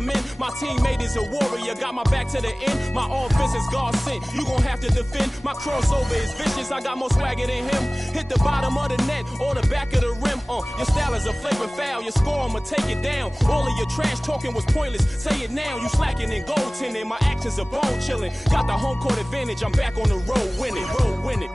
men. My teammate is a warrior, got my back to the end. My offense is God sent. You gon' have to defend. My crossover is vicious. I got more swagger than him. Hit the bottom of the net or the back of the rim. Your style is a flagrant foul. Your score, I'ma take it down. All of your trash talking was pointless. Say it now. You slacking in goaltending. My actions are bone chilling. Got the home court advantage. I'm back on the road winning. Road winning.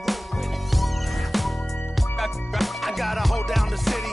I gotta hold down the city.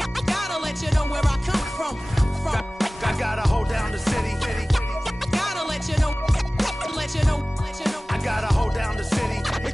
I gotta let you know where I come from. I gotta hold down the city. I gotta let you know. I gotta hold down the city. I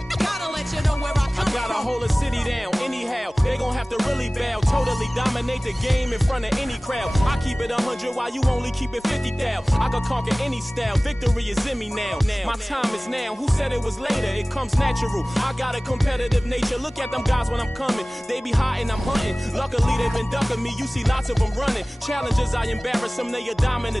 gotta let you know where I come from. I gotta hold a city down anyhow. They gon' have to really bow. Totally dominate the game in front of any crowd. I keep it 100 while you only keep it 50 thou. I can conquer any style. Victory is in me now. My time is now. Who said it was later? It comes natural. I got a competitive nature. Look at them guys when I'm coming. They be hot and I'm hunting. Luckily they've been ducking me. You see lots of them running. Challenges, I embarrass them. They a dime in a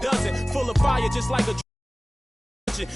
dozen. Full of fire just like a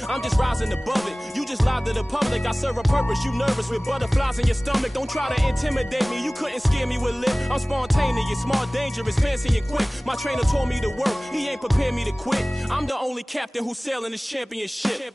I'm just rising above it. You just lied to the public. I serve a purpose. You nervous with butterflies in your stomach. Don't try to intimidate me. You couldn't scare me with lip. I'm spontaneous, smart, dangerous, fancy and quick. My trainer told me to work. He ain't prepared me to quit. I'm the only captain who's sailing this championship.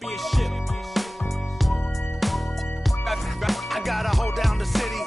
I gotta hold down the city.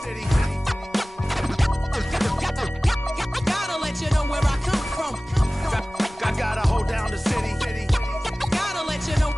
I gotta let you know where I come from. I gotta hold down the city. I gotta let you know.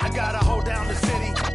I gotta hold down the city. I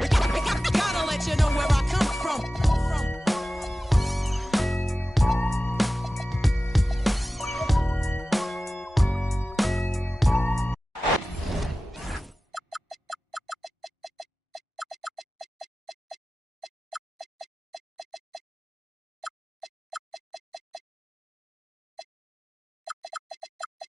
gotta let you know where I come from.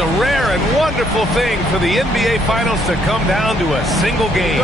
It's a rare and wonderful thing for the NBA Finals to come down to a single game.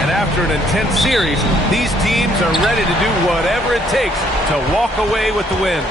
And after an intense series, these teams are ready to do whatever it takes to walk away with the win.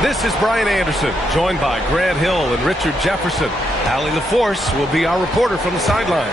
This is Brian Anderson, joined by Grant Hill and Richard Jefferson. Allie LaForce will be our reporter from the sideline.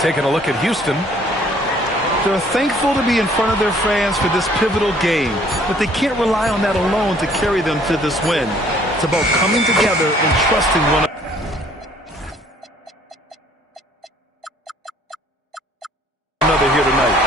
Taking a look at Houston. They're thankful to be in front of their fans for this pivotal game, but they can't rely on that alone to carry them to this win. It's about coming together and trusting one another. Here tonight.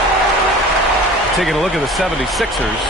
Taking a look at the 76ers,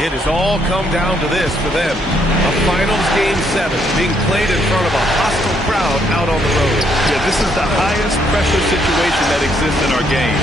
it has all come down to this for them. A finals game 7 being played in front of a hostile crowd out on the road. Yeah, this is the highest pressure situation that exists in our game.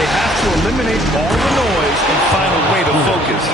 They have to eliminate all the noise and find a way to focus.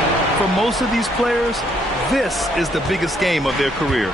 For most of these players, this is the biggest game of their career.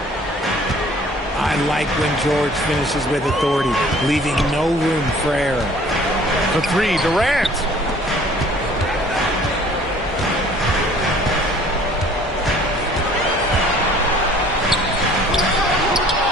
I like when George finishes with authority, leaving no room for error. for three. Durant.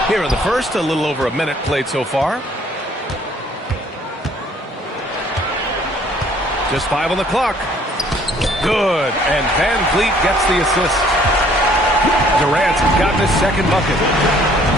Here in the first, a little over a minute played so far. Just 5 on the clock. Good. And Van Vliet gets the assist. Durant's got his second bucket.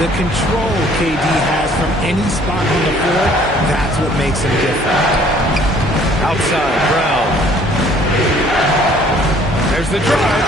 The control KD has from any spot on the floor, that's what makes him different. Outside, Brown. There's the drive.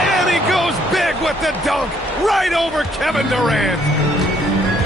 And he goes big with the dunk right over Kevin Durant.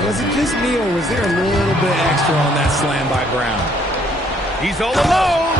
Was it just me, or was there a little bit extra on that slam by Brown? He's all alone.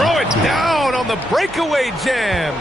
Throw it down on the breakaway jam.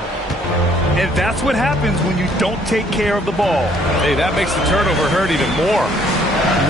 And that's what happens when you don't take care of the ball. Hey, that makes the turnover hurt even more.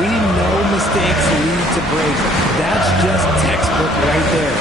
We know mistakes lead to breaks. That's just textbook right there.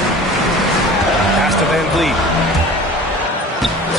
Pass to Van Vliet.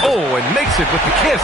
Oh, and makes it with the kiss.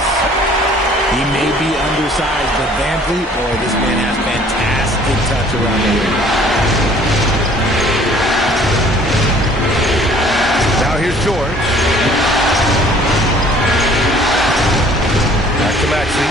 He may be undersized, but Van Vliet, boy, this man has fantastic touch around the rim. Now here's George. Back to Maxey.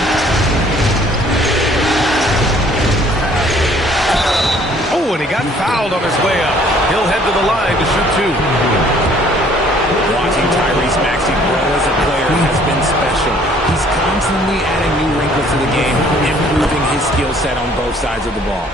Oh, and he got fouled on his way up. He'll head to the line to shoot two. Watching Tyrese Maxey grow as a player has been special. He's constantly adding new wrinkles to the game, improving his skill set on both sides of the ball.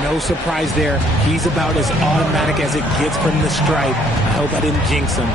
No surprise there. He's about as automatic as it gets from the stripe. I hope I didn't jinx him.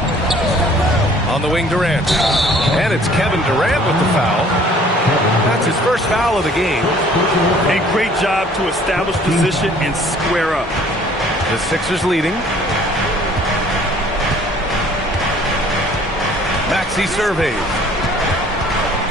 On the wing, Durant. And it's Kevin Durant with the foul. That's his first foul of the game. A great job to establish position and square up. The Sixers leading. Maxey surveys.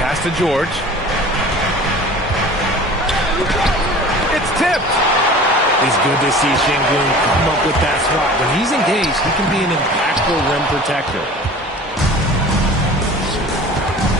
Pass to George. It's tipped. It's good to see Şengün come up with that swat. When he's engaged, he can be an impactful rim protector.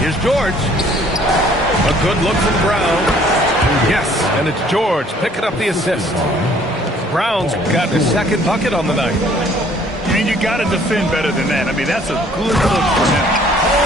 Here's George. A good look from Brown. Yes, and it's George picking up the assist. Brown's got his second bucket on the night. And you got to defend better than that. I mean, that's a good look for him.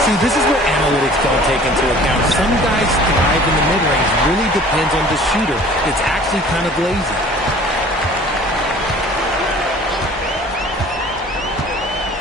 See, this is what analytics don't take into account. Some guys thrive in the mid-range. Really depends on the shooter. It's actually kind of lazy.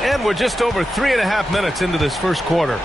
And we're just over 3.5 minutes into this first quarter.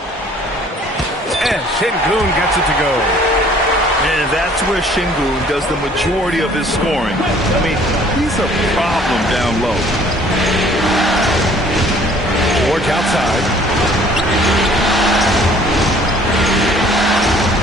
And Şengün gets it to go. And that's where Şengün does the majority of his scoring. I mean, he's a problem down low. George outside.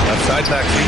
Left side, Maxey.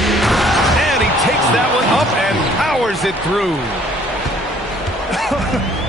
And he takes that one up and powers it through.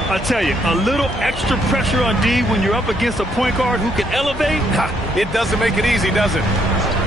I tell you, a little extra pressure on D when you're up against a point guard who can elevate. It doesn't make it easy, does it?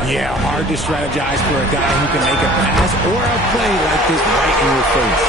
Yeah, hard to strategize for a guy who can make a pass or a play like this right in your face.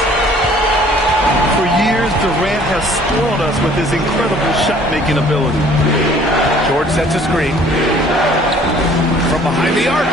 For years, Durant has spoiled us with his incredible shot-making ability. George sets a screen. From behind the arc.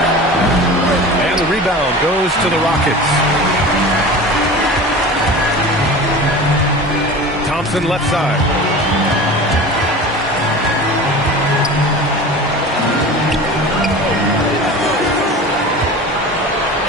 And the rebound goes to the Rockets. Thompson left side.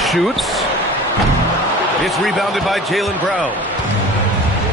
Shoots. It's rebounded by Jaylen Brown.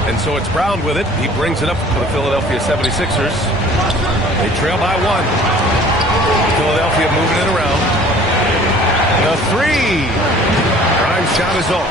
And so it's Brown with it. He brings it up for the Philadelphia 76ers. They trail by one. Philadelphia moving it around. The three. Grimes' shot is off.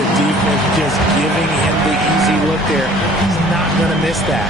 The defense just giving him the easy look there. He's not going to miss that.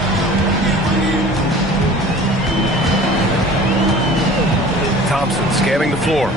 Thompson scanning the floor.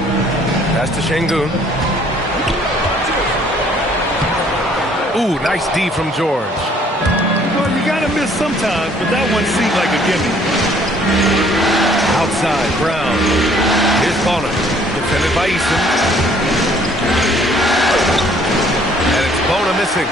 Pass to Şengün. Ooh, nice D from George. Well, you got to miss sometimes, but that one seemed like a gimme. Outside, Brown. Here's Bonner. Defended by Easton. And it's Bona missing.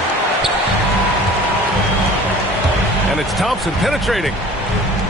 And it's Thompson penetrating.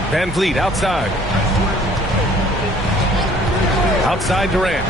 Van Vliet outside. Outside Durant.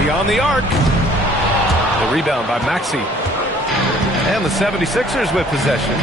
Beyond the arc. The rebound by Maxey. And the 76ers with possession.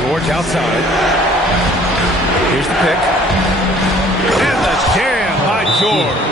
George outside. Here's the pick. And the jam by George.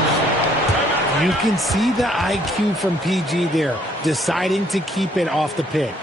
You can see the IQ from PG there, deciding to keep it off the pick.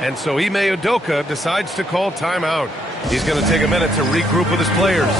And so Ime Udoka decides to call timeout. He's going to take a minute to regroup with his players.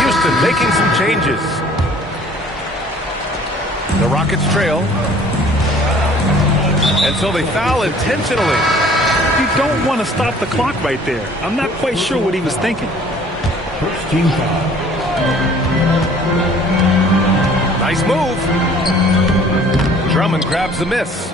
Houston making some changes. The Rockets trail. And so they foul intentionally. You don't want to stop the clock right there. I'm not quite sure what he was thinking. First team foul. Nice move. Drummond grabs the miss.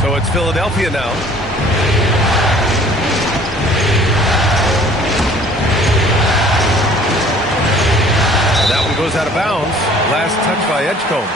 So it's Philadelphia now. And that one goes out of bounds. Last touch by Edgecombe.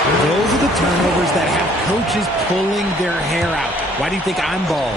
Those are the turnovers that have coaches pulling their hair out. Why do you think I'm bald?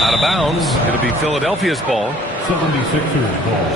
Out of bounds. It'll be Philadelphia's ball. 76ers ball.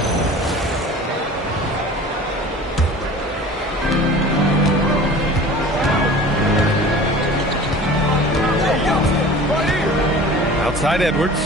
Outside Edwards.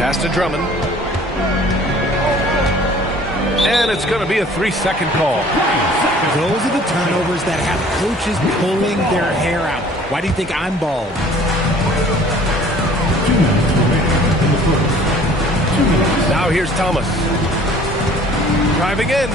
Pass to Drummond. And it's going to be a 3-second call. Those are the turnovers that have coaches pulling their hair out. Why do you think I'm bald? 2 minutes remaining in the first. 2 minutes. Now here's Thomas. Driving in.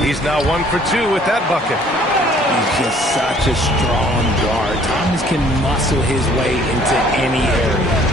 He's now 1 for 2 with that bucket. He's just such a strong guard. Thomas can muscle his way into any area.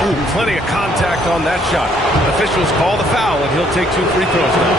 Ooh, plenty of contact on that shot. Officials call the foul, and he'll take 2 free throws now.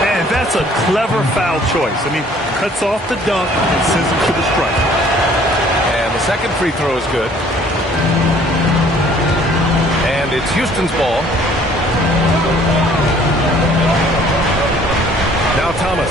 And that's a clever foul choice. I mean, cuts off the dunk and sends him to the strike. And the second free throw is good. And it's Houston's ball. Now Thomas.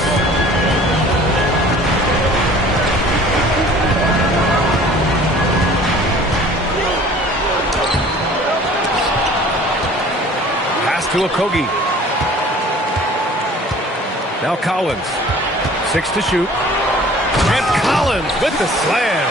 To Okogie. Now Collins. 6 to shoot. And Collins with the slam.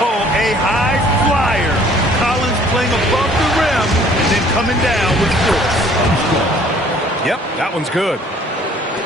Oh, a high flyer. Collins playing above the rim and then coming down with force. Yep, that one's good.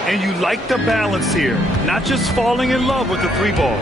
And you like the balance here. Not just falling in love with the 3 ball.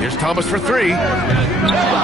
Here's Thomas for 3.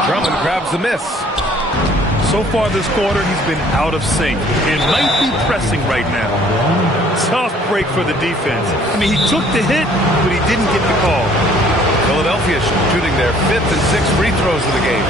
Drummond grabs the miss. So far this quarter, he's been out of sync and might be pressing right now. Tough break for the defense. I mean, he took the hit, but he didn't get the call. Philadelphia shooting their 5th and 6th free throws of the game.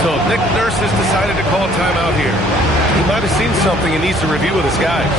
So Nick Nurse has decided to call a timeout here. He might have seen something and needs to review with his guys.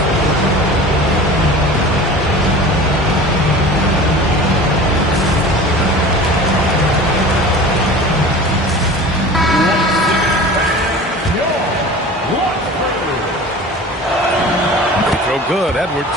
Good, Edwards.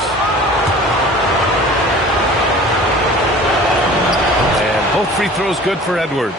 And both free throws good for Edwards.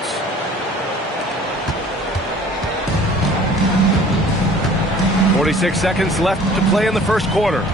.46 seconds left to play in the first quarter.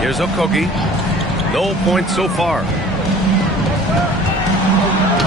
Here's Okogie. No points so far.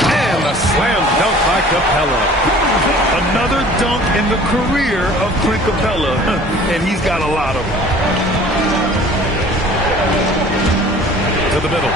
And a slam dunk by Capella. Another dunk in the career of Clint Capella, and he's got a lot of them. To the middle.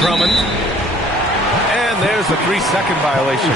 Drummond. And there's a 3-second violation.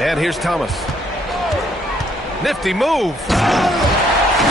And here's Thomas. Nifty move.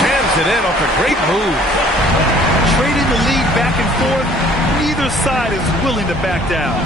Jams it in off a great move. Trading the lead back and forth. Neither side is willing to back down.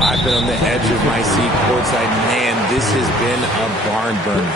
I've been on the edge of my seat courtside. Man, this has been a barn burner.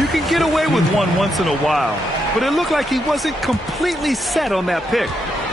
You can get away with one once in a while, but it looked like he wasn't completely set on that pick.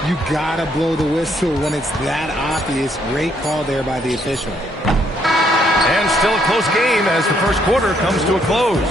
You gotta blow the whistle when it's that obvious. Great call there by the official. And still a close game as the first quarter comes to a close.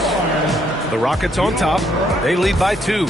The Rockets on top. They lead by 2.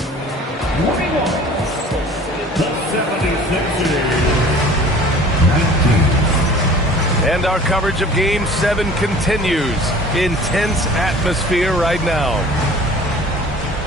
And our coverage of Game 7 continues. Intense atmosphere right now.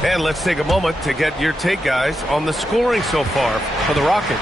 And let's take a moment to get your take, guys, on the scoring so far for the Rockets.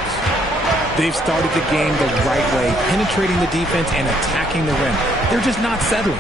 They've started the game the right way, penetrating the defense and attacking the rim. They're just not settling.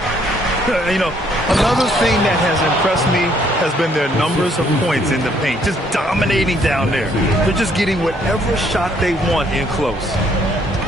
You know, another thing that has impressed me has been their numbers of points in the paint, just dominating down there. They're just getting whatever shot they want in close.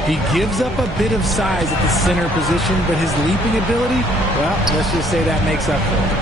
He gives up a bit of size at the center position, but his leaping ability, well, let's just say that makes up for it.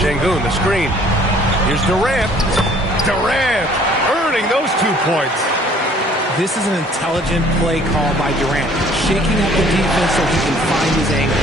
Şengün, the screen. Here's Durant. Durant earning those 2 points. This is an intelligent play call by Durant, shaking up the defense so he can find his angle.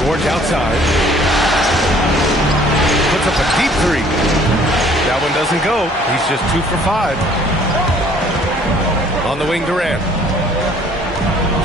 George outside. Puts up a deep 3. That one doesn't go. He's just 2 for 5. On the wing, Durant.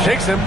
Shakes him.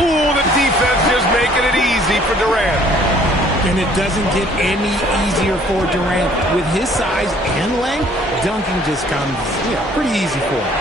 Ooh, the defense just making it easy for Durant. And it doesn't get any easier for Durant. With his size and length, dunking just comes pretty easy for him.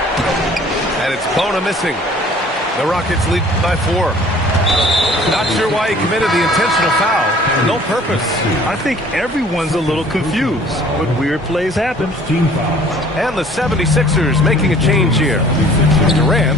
And it's Bona missing. The Rockets lead by 4. Not sure why he committed the intentional foul. No purpose. I think everyone's a little confused, but weird plays happen. And the 76ers making a change here. Durant.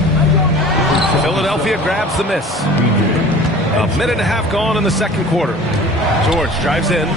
Philadelphia grabs the miss. A minute and a half gone in the second quarter. George drives in.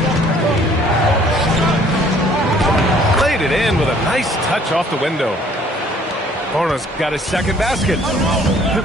Laid it in with a nice touch off the window. Bona's got his second basket.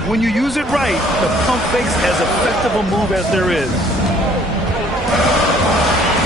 When you use it right, the pump fake's as effective a move as there is.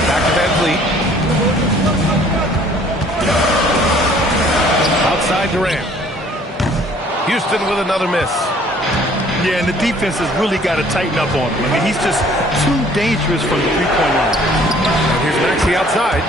Back to Van Vliet. Outside Durant. Houston with another miss. Yeah, and the defense has really got to tighten up on him. I mean, he's just too dangerous from the three-point line. And here's Maxey outside.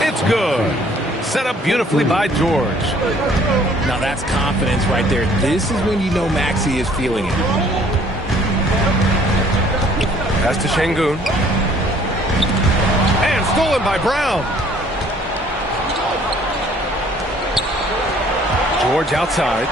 It's good. Set up beautifully by George. Now that's confidence right there. This is when you know Maxey is feeling it. Pass to Şengün. And stolen by Brown. George outside.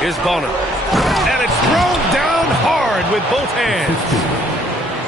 Here's Bona. And it's thrown down hard with both hands.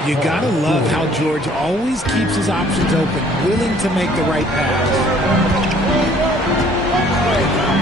You gotta love how George always keeps his options open, willing to make the right pass.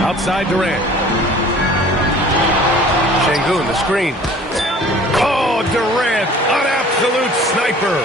Outside Durant. Şengün, the screen. Oh, Durant, an absolute sniper.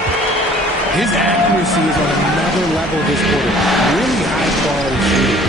His accuracy is on another level this quarter. Really high quality shooting.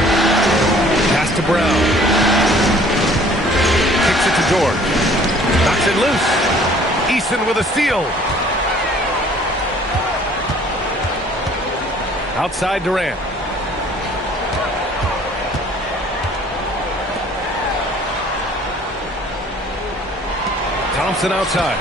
Pass to Brown. Kicks it to George. Knocks it loose. Eason with a steal. Outside Durant. Thompson outside.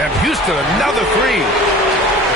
And Houston, another 3.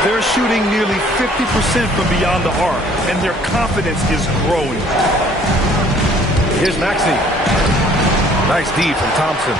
They're shooting nearly 50% from beyond the arc, and their confidence is growing. Here's Maxey. Nice D from Thompson.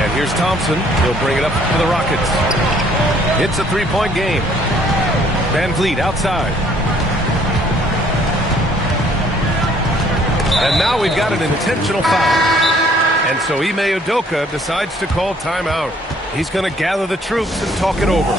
And here's Thompson. He'll bring it up for the Rockets. It's a 3-point game. Van Vliet outside. And now we've got an intentional foul. And so Ime Udoka decides to call timeout. He's going to gather the troops and talk it over.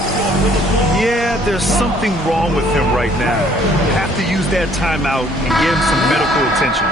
Yeah, there's something wrong with him right now. You have to use that timeout and give him some medical attention.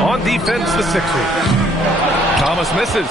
On defense, the Sixers. Thomas misses.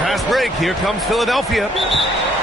Fast break. Here comes Philadelphia.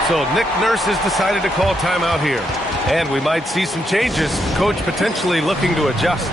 So Nick Nurse has decided to call timeout here. And we might see some changes. Coach potentially looking to adjust.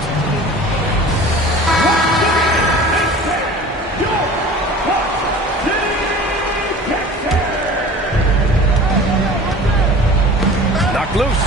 Knocked loose.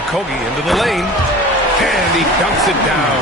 Okogie into the lane. And he dunks it down.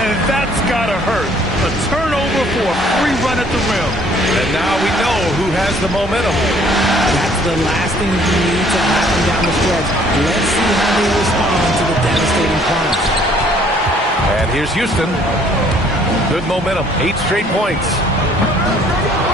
And that's gotta hurt. A turnover for a free run at the rim. And now we know who has the momentum. That's the last thing you need to happen down the stretch. Let's see how they respond to the devastating punch. And here's Houston. Good momentum, 8 straight points.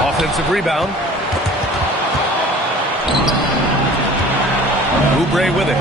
Offensive rebound. Oubre with it.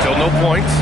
Still no points.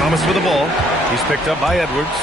Thomas with the ball. He's picked up by Edwards.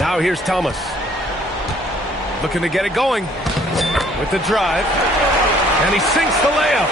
Now here's Thomas. Looking to get it going with the drive. And he sinks the layup.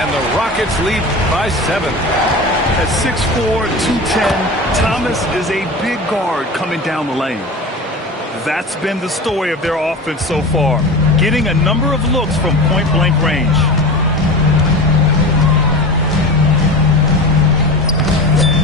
And the Rockets lead by 7. At 6'4", 210, Thomas is a big guard coming down the lane. That's been the story of their offense so far, getting a number of looks from point-blank range.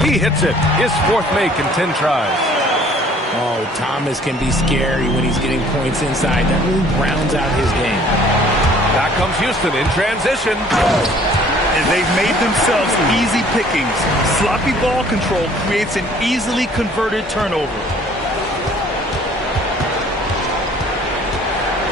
He hits it. His 4th make in 10 tries. Oh, Thomas can be scary when he's getting points inside. That really rounds out his game. Back comes Houston in transition. And they've made themselves easy pickings. Sloppy ball control creates an easily converted turnover.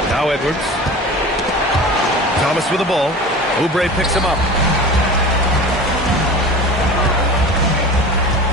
Now Edwards. Thomas with the ball. Oubre picks him up.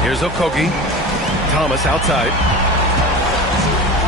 Here's Okogie. Thomas outside.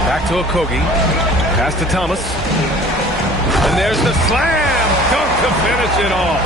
Back to Okogie. Pass to Thomas. And there's the slam. Dunk to finish it off.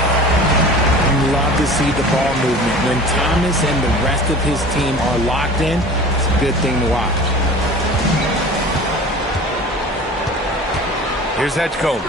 You love to see the ball movement. When Thomas and the rest of his team are locked in, it's a good thing to watch. Here's Edgecombe.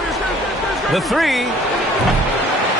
The 3.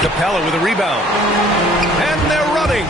Capella with a rebound. And they're running.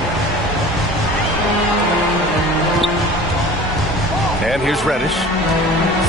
And here's Reddish.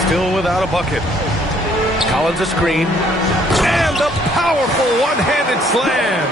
Still without a bucket. Collins a screen. And the powerful one-handed slam.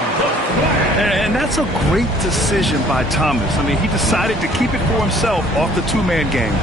And that's a great decision by Thomas. I mean, he decided to keep it for himself off the two-man game.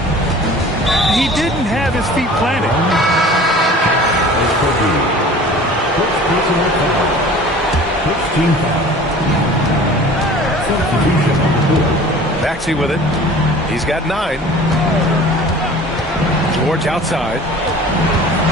He didn't have his feet planted. Maxey with it. He's got 9. George outside.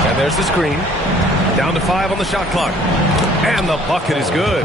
And there's the screen. Down to 5 on the shot clock. And the bucket is good.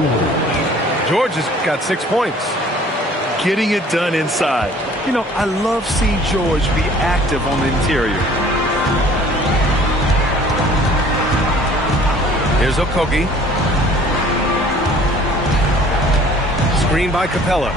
George has got 6 points. Getting it done inside. You know, I love seeing George be active on the interior. Here's Okogie. Screen by Capella.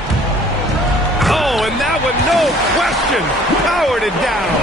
Oh, and that one, no question, powered it down.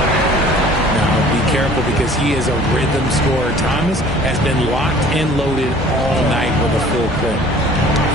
Now, be careful because he is a rhythm scorer. Thomas has been locked and loaded all night with a full clip.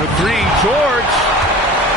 For 3, George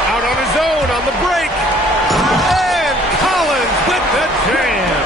out on his own on the break. And Collins with the jam.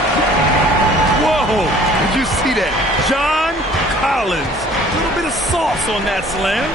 Whoa, did you see that? John Collins. A little bit of sauce on that slam.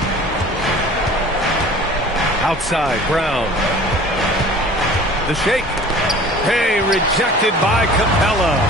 Outside, Brown. The shake. Hey, rejected by Capella.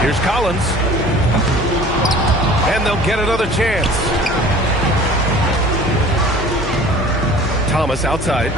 Here's Collins. And they'll get another chance. Thomas outside.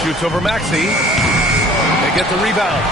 Shoots over Maxey. They get the rebound.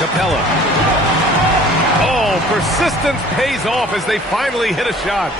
Capella. Oh, persistence pays off as they finally hit a shot.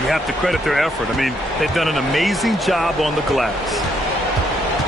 You have to credit their effort. I mean, they've done an amazing job on the glass.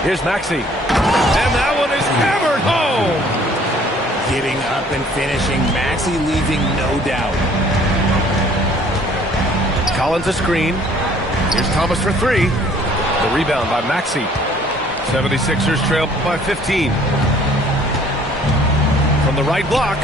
Here's Maxey. And that one is hammered home. Getting up and finishing. Maxey leaving no doubt. Collins a screen. Here's Thomas for 3. The rebound by Maxey. 76ers trail by 15. From the right block.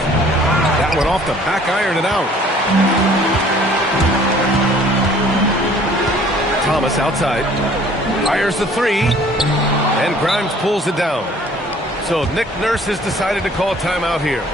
That one off the back iron and out. Thomas outside. Fires the 3. And Grimes pulls it down. So Nick Nurse has decided to call timeout here.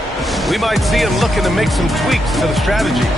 We might see him looking to make some tweaks to the strategy.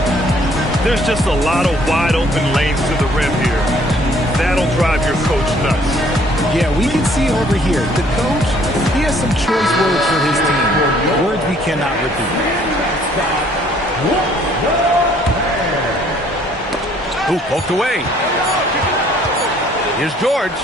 There's just a lot of wide open lanes to the rim here. That'll drive your coach nuts. Yeah, we can see over here. The coach, he has some choice words for his team. Words we cannot repeat. Ooh, poked away. Here's George.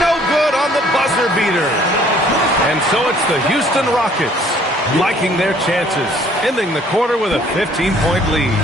No good on the buzzer beater. And so it's the Houston Rockets liking their chances, ending the quarter with a 15-point lead.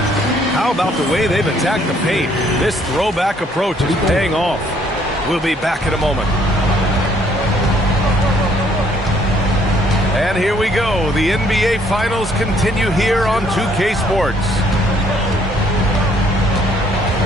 How about the way they've attacked the paint? This throwback approach is paying off. We'll be back in a moment. And here we go. The NBA Finals continue here on 2K Sports.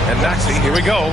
And Maxey, here we go.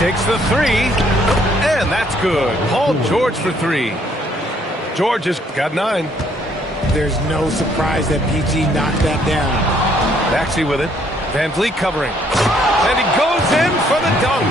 Takes the three, and that's good. Paul George for three. George has got 9. There's no surprise that PG knocked that down. Maxey with it. Van Vliet covering. And he goes in for the dunk.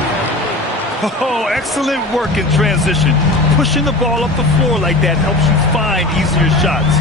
Oh, excellent work in transition. Pushing the ball up the floor like that helps you find easier shots.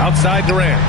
Outside Durant.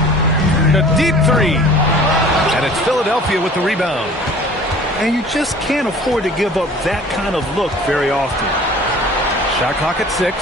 A deep three. And it's Philadelphia with the rebound. And you just can't afford to give up that kind of look very often. Shot clock at 6.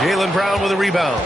Jaylen Brown with a rebound.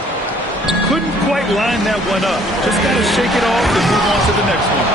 Couldn't quite line that one up. Just got to shake it off and move on to the next one.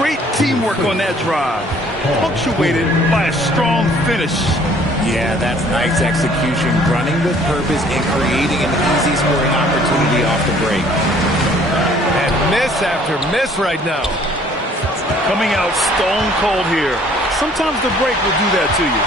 Great teamwork on that drive. Punctuated by a strong finish. Yeah, that's nice execution. Running with purpose and creating an easy scoring opportunity off the break. And miss after miss right now. Coming out stone cold here. Sometimes the break will do that to you.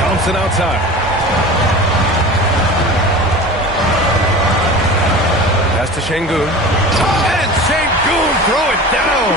Thompson outside. Pass to Şengün. And Şengün throw it down.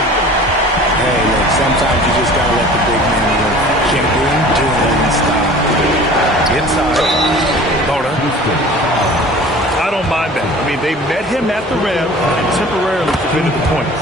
Hey, look, sometimes you just gotta let the big man work. Şengün doing it in style. Inside. Bona. I don't mind that. I mean, they met him at the rim and temporarily prevented the points.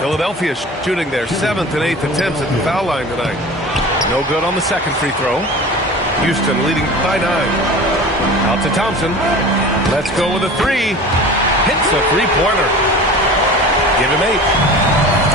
Philadelphia shooting their 7th and 8th attempts at the foul line tonight. No good on the second free throw. Houston leading by 9. Out to Thompson. Let's go with a 3. Hits a three-pointer. Give him 8.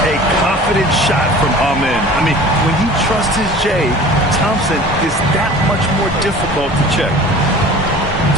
A confident shot from Amen. I mean, when you trust his J, Thompson is that much more difficult to check.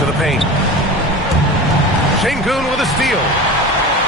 To the paint. Şengün with a steal.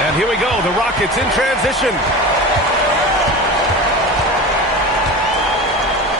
And here we go. The Rockets in transition.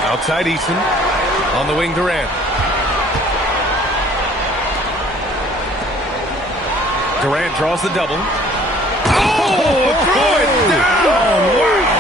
Outside Eason. On the wing, Durant. Durant draws the double. Oh, throw it down! Wow!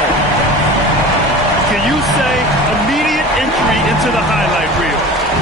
Can you say immediate entry into the highlight reel?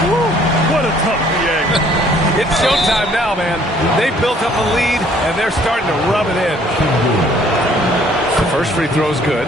Woo, what a tough reaction. It's showtime now, man. They've built up a lead, and they're starting to rub it in. The first free throw is good.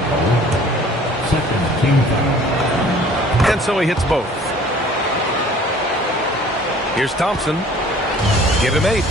Second team foul. And so he hits both. Here's Thompson. Give him 8.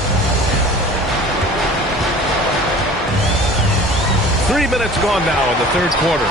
3 minutes gone now in the third quarter.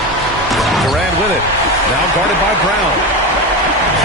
Durant with it. Now guarded by Brown.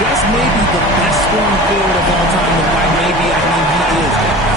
Just maybe the best scoring forward of all time, and by maybe I mean he is.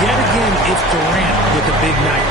Yet again, it's Durant with the big night.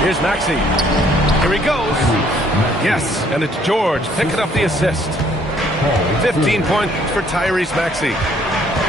Here's Maxey. Here he goes. Yes, and it's George picking up the assist. 15 points for Tyrese Maxey.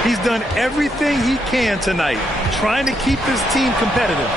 He's done everything he can tonight, trying to keep his team competitive.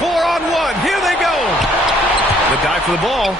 4-on-1. Here they go. The dive for the ball.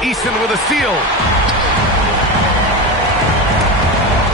Eason with a steal.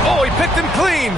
Oh, he picked him clean.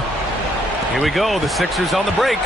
Here we go. The Sixers on the break.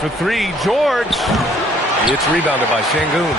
For 3, George. It's rebounded by Şengün.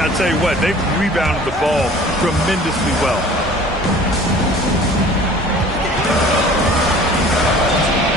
I'll tell you what, they've rebounded the ball tremendously well.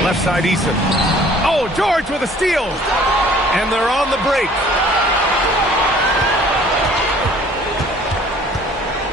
Left side, Eason. Oh, George with a steal. And they're on the break.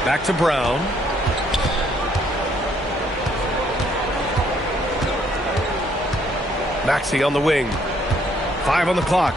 Back to Brown. Maxey on the wing. 5 on the clock.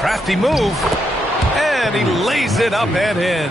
Crafty move. And he lays it up and in.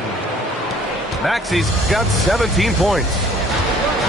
Maxey's got 17 points.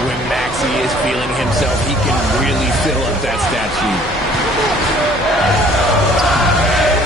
When Maxey is feeling himself, he can really fill up that stat sheet.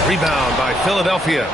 Rebound by Philadelphia.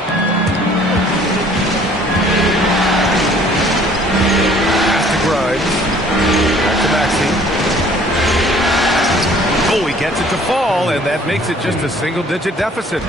and that makes it just a single-digit deficit.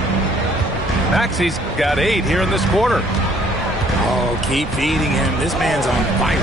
Maxi's got 8 here in this quarter. Oh, keep feeding him. This man's on fire.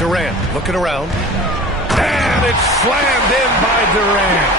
Durant looking around. And it's slammed in by Durant.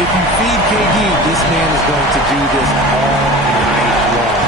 If you feed KD, this man is going to do this all night long.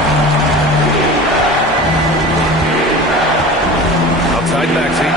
Outside Maxey.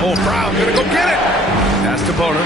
Oh, Brown gonna go get it. Pass to Boner.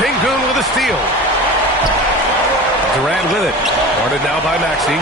Sengun with a steal. Durant with it. Guarded now by Maxey.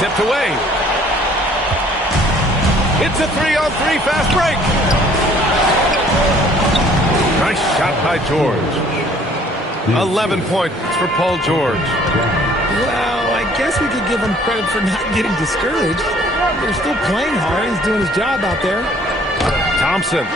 Tipped away. It's a 3-on-3 fast break. Nice shot by George. 11 points for Paul George. Well, I guess we could give him credit for not getting discouraged. They're still playing hard. He's doing his job out there. Thompson.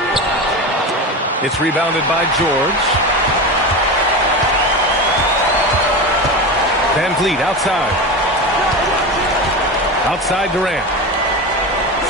It's rebounded by George. Van Vliet outside. Outside Durant.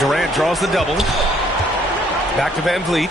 Durant draws the double. Back to Van Vliet.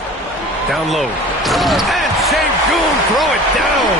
Down low. And Sengun throw it down.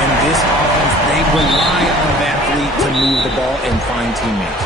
In this offense, they rely on Van Vliet to move the ball and find teammates.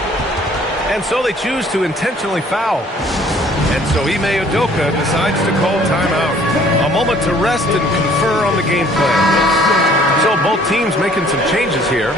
And so they choose to intentionally foul. And so Ime Udoka decides to call timeout. A moment to rest and confer on the game plan. So both teams making some changes here.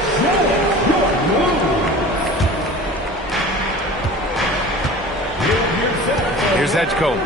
Here's Edgecombe.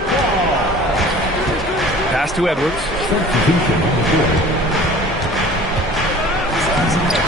Pass to Edwards.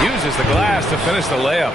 Uses the glass to finish the layup.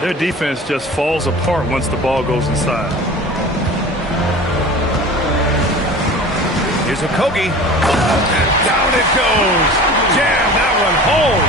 Their defense just falls apart once the ball goes inside. Here's Okogie. And down it goes. Jam that one home.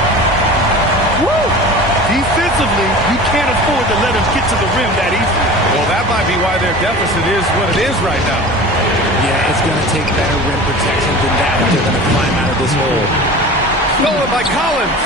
Woo! Defensively, you can't afford to let him get to the rim that easily. Well, that might be why their deficit is what it is right now. Yeah, it's going to take better rim protection than that if they're going to climb out of this hole. Stolen by Collins.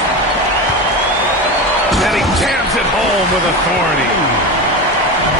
And he jams it home with authority.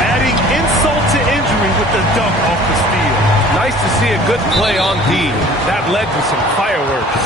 Adding insult to injury with the dunk off the steal. Nice to see a good play on D. That led to some fireworks.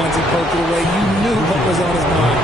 Once he poked it away, you knew what was on his mind.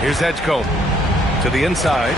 Here's Edgecombe to the inside.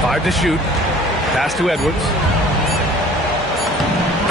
Five to shoot. Pass to Edwards.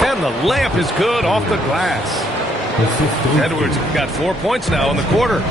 And the layup is good off the glass. Edwards got 4 points now in the quarter.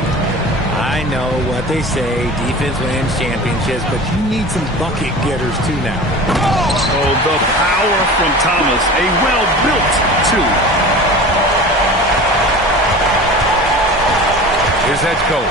I know what they say, defense wins championships, but you need some bucket getters too now. Oh, the power from Thomas, a well-built two. Here's Edgecombe.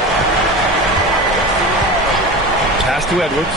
Pass to Edwards.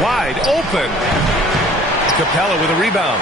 Wide open. Capella with a rebound.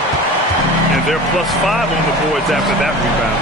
And they're +5 on the boards after that rebound.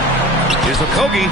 Here's Okogie.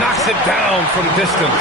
Knocks it down from distance.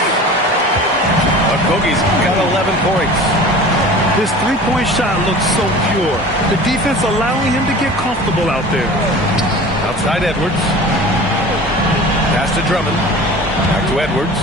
Okogie's got 11 points. His three-point shot looks so pure. The defense allowing him to get comfortable out there. Outside Edwards. Pass to Drummond. Back to Edwards.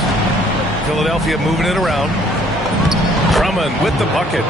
Philadelphia moving it around. Drummond with the bucket.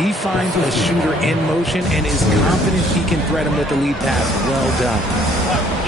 He finds a shooter in motion and is confident he can thread him with the lead pass. Well done.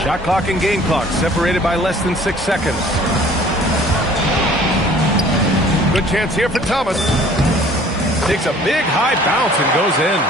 Shot clock and game clock separated by less than 6 seconds. Good chance here for Thomas. Takes a big high bounce and goes in.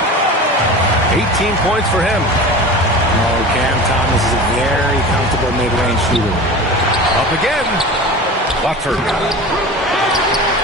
18 points for him. Oh, Cam Thomas is a very comfortable mid-range shooter. Up again. Watford.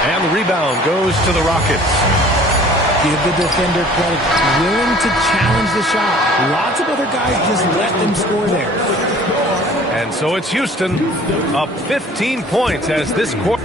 And the rebound goes to the Rockets. Give the defender credit. Willing to challenge the shot. Lots of other guys just let them score there. And so it's Houston up 15 points as this quarter.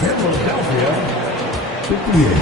Philadelphia, 58.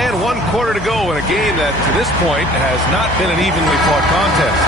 And 1 quarter to go in a game that to this point has not been an evenly fought contest.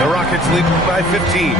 The Rockets lead by 15.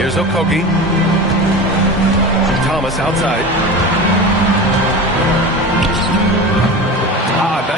Here's Okogie. Thomas outside.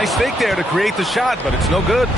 Nice fake there to create the shot, but it's no good.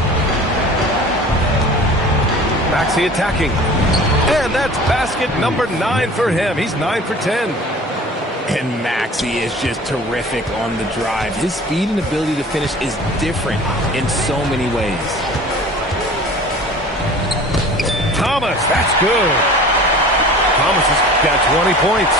Maxey attacking. And that's basket number 9 for him. He's 9 for 10. And Maxey is just terrific on the drive. His speed and ability to finish is different in so many ways. Thomas, that's good. Thomas has got 20 points.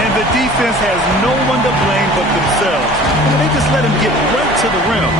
And the defense has no one to blame but themselves. They just let him get right to the rim.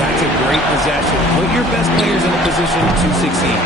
That's a great possession. Put your best players in a position to succeed.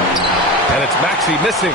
And it's Maxey missing.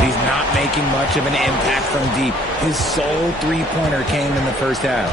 He's not making much of an impact from deep. His sole three-pointer came in the first half.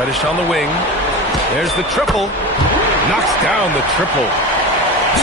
Reddish on the wing. There's the triple. Knocks down the triple.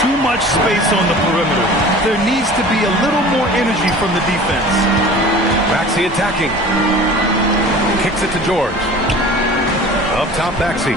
Too much space on the perimeter. There needs to be a little more energy from the defense. Maxey attacking. Kicks it to George. Up top, Maxey.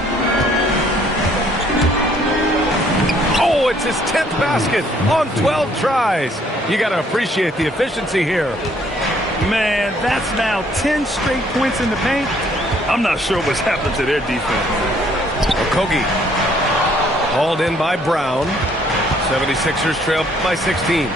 Oh, it's his 10th basket on 12 tries. You got to appreciate the efficiency here. Man, that's now 10 straight points in the paint. I'm not sure what's happened to their defense. Okogie. Hauled in by Brown. 76ers trail by 16.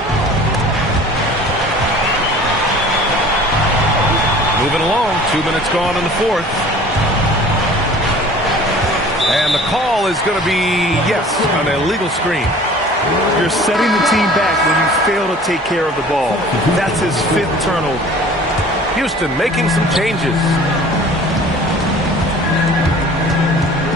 Moving along, 2 minutes gone in the fourth. And the call is going to be, yes, an illegal screen. You're setting the team back when you fail to take care of the ball. That's his 5th turnover. Houston making some changes.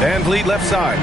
Van Vliet left side.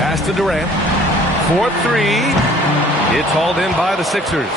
Pass to Durant. 4-3. It's hauled in by the Sixers.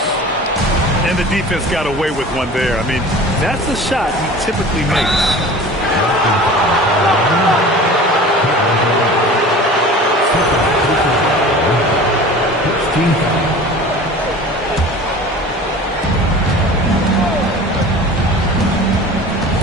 And the defense got away with one there. I mean, that's a shot he typically makes.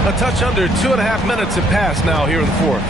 A touch under 2.5 minutes have passed now here in the fourth.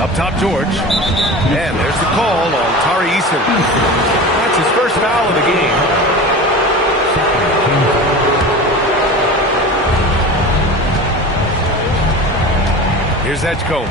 Up top, George. And there's the call on Tari Eason. That's his first foul of the game. Here's Edgecombe.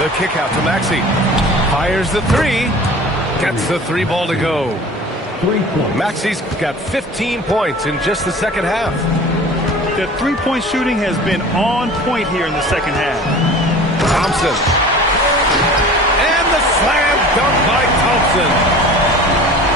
The kick out to Maxey. Fires the three. Gets the 3 ball to go. Maxey's got 15 points in just the second half. The three-point shooting has been on point here in the second half. Thompson. And the slam dunk by Thompson.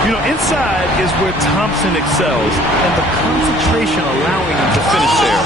You know, inside is where Thompson excels, and the concentration allowing him to finish there.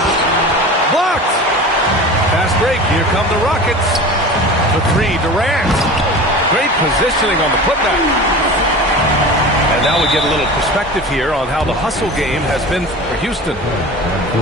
Blocked. Fast break. Here come the Rockets. The 3, Durant. Great positioning on the putback. And now we get a little perspective here on how the hustle game has been for Houston.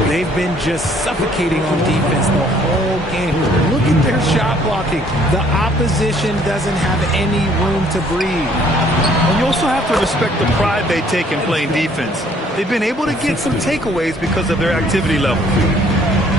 They've been just suffocating on defense the whole game. Look at their shot blocking. The opposition doesn't have any room to breathe. And you also have to respect the pride they take in playing defense. They've been able to get some takeaways because of their activity level.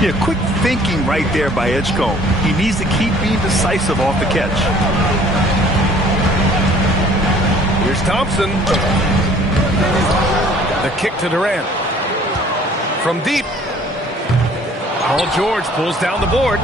Yeah, quick thinking right there by Edgecombe. He needs to keep being decisive off the catch. Here's Thompson. The kick to Durant. From deep. Paul George pulls down the board.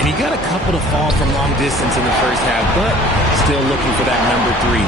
And he got a couple to fall from long distance in the first half, but still looking for that number 3.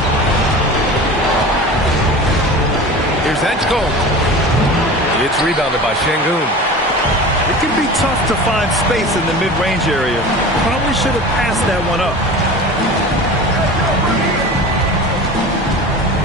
Here's Edgecombe. It's rebounded by Şengün. It can be tough to find space in the mid-range area. Probably should have passed that one up.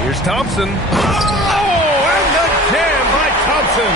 Here's Thompson. Oh, and the jam by Thompson.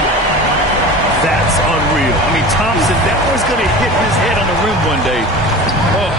That's unreal. I mean, Thompson, that was going to hit his head on the rim one day. Oh,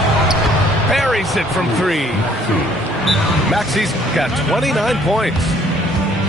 buries it from 3. Maxey's got 29 points.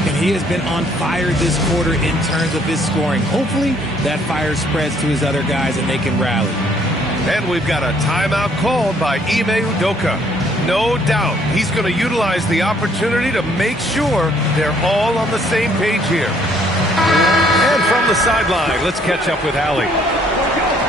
And he has been on fire this quarter in terms of his scoring. Hopefully, that fire spreads to his other guys and they can rally. And we've got a timeout called by Ime Udoka. No doubt he's going to utilize the opportunity to make sure they're all on the same page here. And from the sideline, let's catch up with Allie.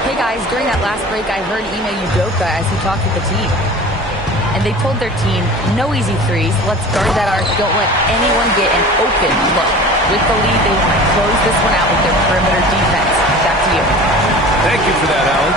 Hey guys, during that last break, I heard Ime Udoka as he talked with the team. and they told their team, no easy threes, let's guard that arc, don't let anyone get an open look. With the lead, they want to close this one out with their perimeter defense. Back to you. Thank you for that, Alan.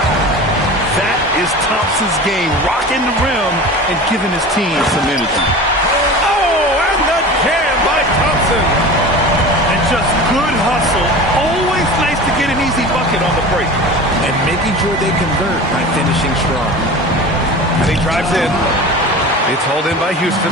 That is Thompson's game, rocking the rim and giving his team some energy. Oh, and the jam by Thompson. And just good hustle. Always nice to get an easy bucket on the break. And making sure they convert by finishing strong. And he drives in. It's hauled in by Houston.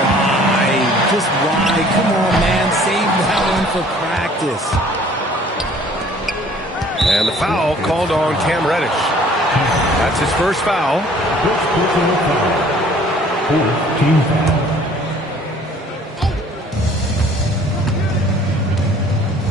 Why? Just why? Come on, man. Save that one for practice. And the foul called on Cam Reddish. That's his first foul. First personal foul. Fourth team foul.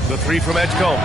The three from Edgecombe.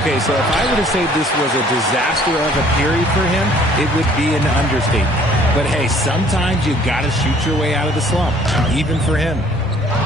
Okay, so if I were to say this was a disaster of a period for him, it would be an understatement. But hey, sometimes you got to shoot your way out of the slump, even for him.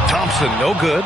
Thompson, no good.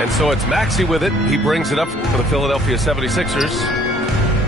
And so it's Maxey with it. He brings it up for the Philadelphia 76ers.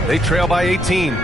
They trail by 18.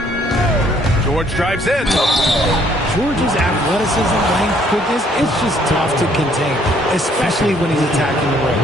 George drives in. George's athleticism, length, quickness, it's just tough to contain, especially when he's attacking the rim.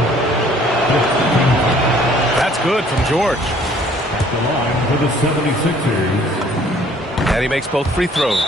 That's good from George. At the line for the 76ers. And he makes both free throws.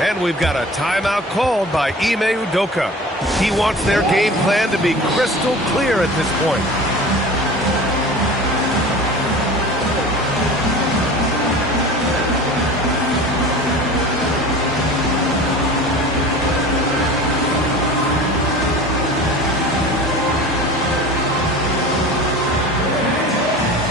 And we've got a timeout called by Ime Udoka. He wants their game plan to be crystal clear at this point.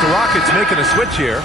The Rockets making a switch here.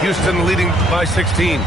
Houston leading by 16.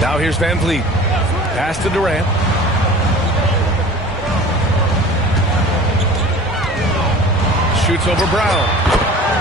Now here's Van Vliet. Pass to Durant. Shoots over Brown.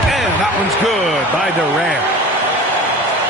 And that one's good by Durant.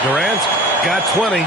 Durant's got 20.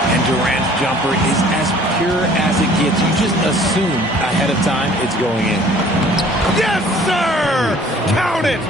And Durant's jumper is as pure as it gets. You just assume ahead of time it's going in. Yes, sir! Count it!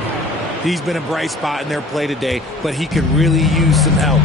He's been a bright spot in their play today, but he could really use some help.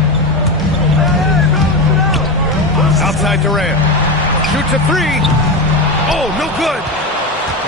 Outside Durant. Shoots a three. Oh, no good.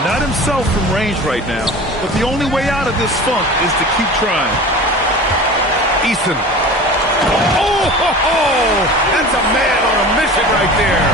Not himself from range right now, but the only way out of this funk is to keep trying. Eason. Oh, that's a man on a mission right there.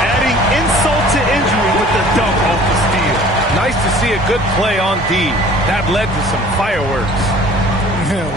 Adding insult to injury with the dunk off the steal. Nice to see a good play on D. That led to some fireworks.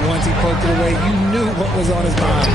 Once he poked it away, you knew what was on his mind.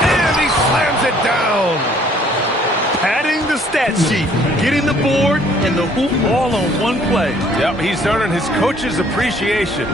And he slams it down. Padding the stat sheet, getting the board and the hoop all on one play. Yep, he's earning his coach's appreciation.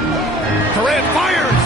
Durant fires.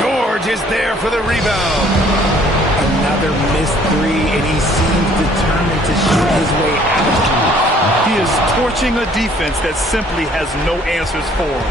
George is there for the rebound. Another missed three, and he seems determined to shoot his way out. He is torching a defense that simply has no answers for him.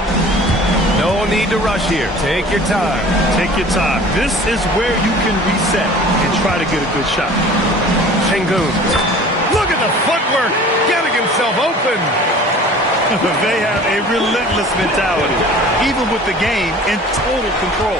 No need to rush here. Take your time. Take your time. This is where you can reset and try to get a good shot. Sengun. Look at the footwork. Getting himself open. They have a relentless mentality, even with the game in total control.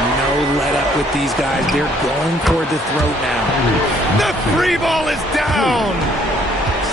No let up with these guys. They're going for the throat now. The three ball is down.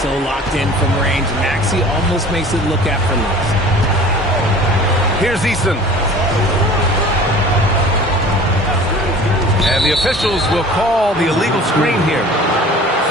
So locked in from range, Maxey almost makes it look effortless. Here's Eason. And the officials will call the illegal screen here.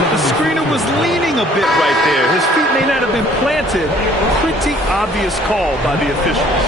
The screener was leaning a bit right there. His feet may not have been planted. Pretty obvious call by the officials.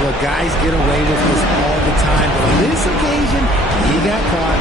Well, guys get away with this all the time, but on this occasion, he got caught.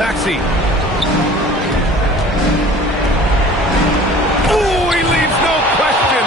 Maxey. Oh, he leaves no question.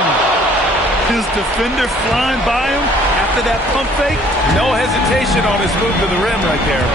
His defender flying by him after that pump fake. No hesitation on his move to the rim right there.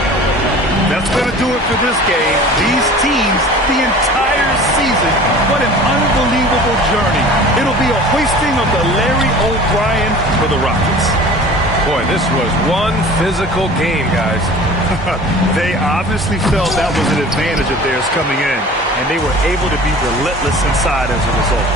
That's going to do it for this game. These teams, the entire season, what an unbelievable journey. It'll be a hoisting of the Larry O'Brien for the Rockets. Boy, this was one physical game, guys. They obviously felt that was an advantage of theirs coming in, and they were able to be relentless inside as a result.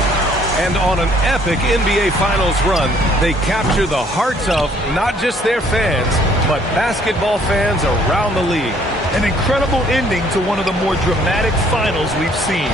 And on an epic NBA Finals run, they capture the hearts of not just their fans, but basketball fans around the league. An incredible ending to one of the more dramatic finals we've seen.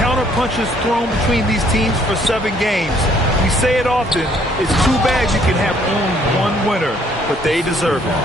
Counter punches thrown between these teams for 7 games. We say it often, it's too bad you can have only one winner, but they deserve it.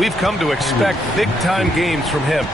We've come to expect big-time games from him.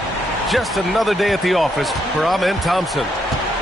Just another day at the office for Amen Thompson.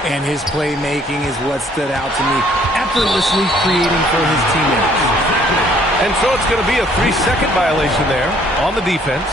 And his playmaking is what stood out to me, effortlessly creating for his teammates. And so it's going to be a 3-second violation there on the defense.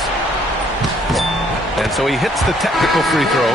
And so he hits the technical free throw.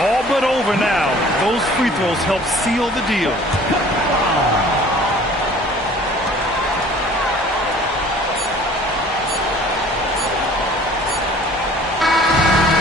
All but over now. Those free throws help seal the deal.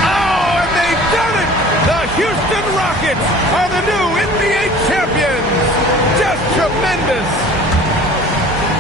Oh, and they've done it! The Houston Rockets are the new NBA champions! Just tremendous!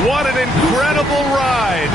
What an incredible ride!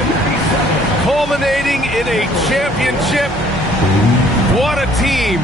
Culminating in a championship. What a team!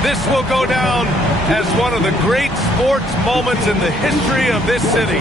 This will go down as one of the great sports moments in the history of this city.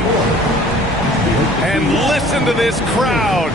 And listen to this crowd.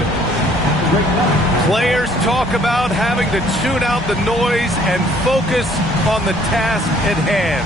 Players talk about having to tune out the noise and focus on the task at hand.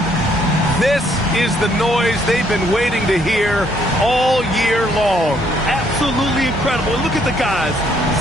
This is the noise they've been waiting to hear all year long. Absolutely incredible. And look at the guys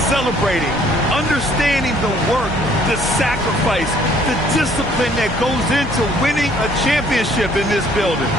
celebrating, understanding the work, the sacrifice, the discipline that goes into winning a championship in this building.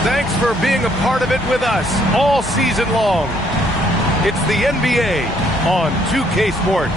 Thanks for being a part of it with us all season long. It's the NBA on 2K Sports.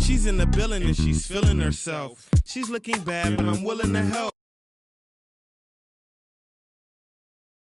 She's in the building and she's feeling herself. She's looking bad, but I'm willing to help.